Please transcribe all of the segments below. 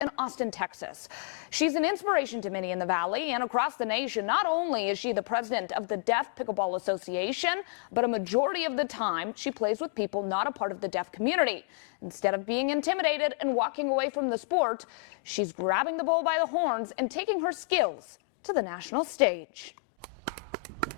in Austin, Texas. She's an inspiration to many in the Valley and across the nation. Not only is she the president of the Deaf Pickleball Association, but a majority of the time she plays with people not a part of the deaf community. Instead of being intimidated and walking away from the sport, she's grabbing the bull by the horns and taking her skills to the national stage.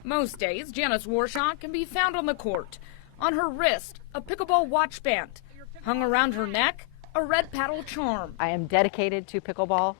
Most days, Janice Warshaw can be found on the court. On her wrist, a pickleball watch band. Hung around her neck, a red paddle charm. I am dedicated to pickleball.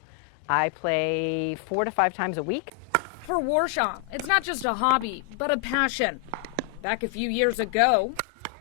I play 4 to 5 times a week. For Warshaw, it's not just a hobby, but a passion. Back a few years ago,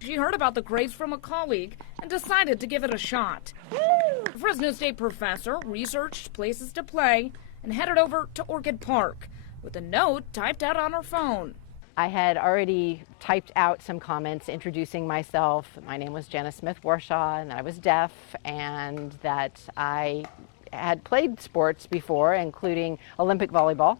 she heard about the craze from a colleague and decided to give it a shot. A Fresno State professor researched places to play and headed over to Orchid Park with a note typed out on her phone. I had already typed out some comments introducing myself. My name was Janice Smith-Warshaw, and that I was deaf, and that I had played sports before, including Olympic volleyball.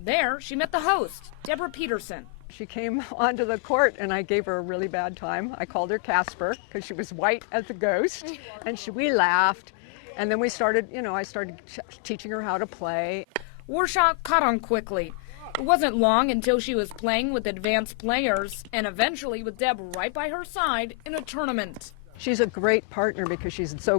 There, she met the host, Deborah Peterson. She came onto the court, and I gave her a really bad time. I called her Casper because she was white as a ghost, and we laughed. And then we started, I started teaching her how to play. Warshaw caught on quickly. It wasn't long until she was playing with advanced players and eventually with Deb right by her side in a tournament. She's a great partner because she's so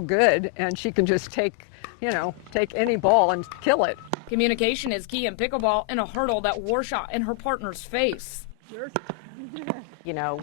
good and she can just take any ball and kill it. Communication is key in pickleball and a hurdle that Warshaw and her partners face.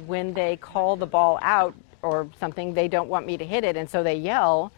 When they call the ball out or something, they don't want me to hit it, and so they yell.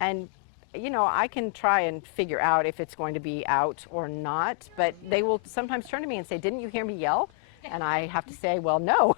And I can try and figure out if it's going to be out or not, but they will sometimes turn to me and say, "Didn't you hear me yell?" And I have to say, well, no,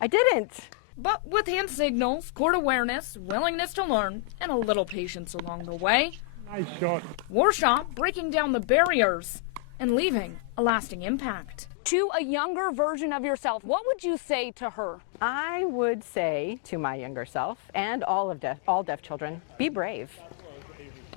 I didn't. But with hand signals, court awareness, willingness to learn, and a little patience along the way, nice shot. Warshaw breaking down the barriers and leaving a lasting impact. To a younger version of yourself, what would you say to her? I would say to my younger self and all deaf children, be brave.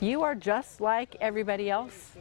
You are just like everybody else.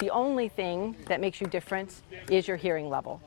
The only thing that makes you different is your hearing level.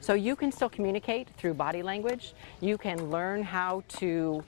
So you can still communicate through body language. You can learn how to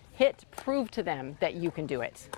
prove to them that you can do it.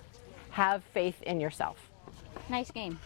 Have faith in yourself. Nice game.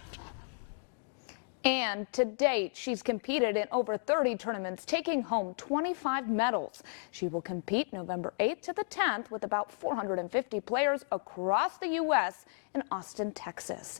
And to date, she's competed in over 30 tournaments, taking home 25 medals. She will compete November 8th to the 10th with about 450 players across the U.S. in Austin, Texas.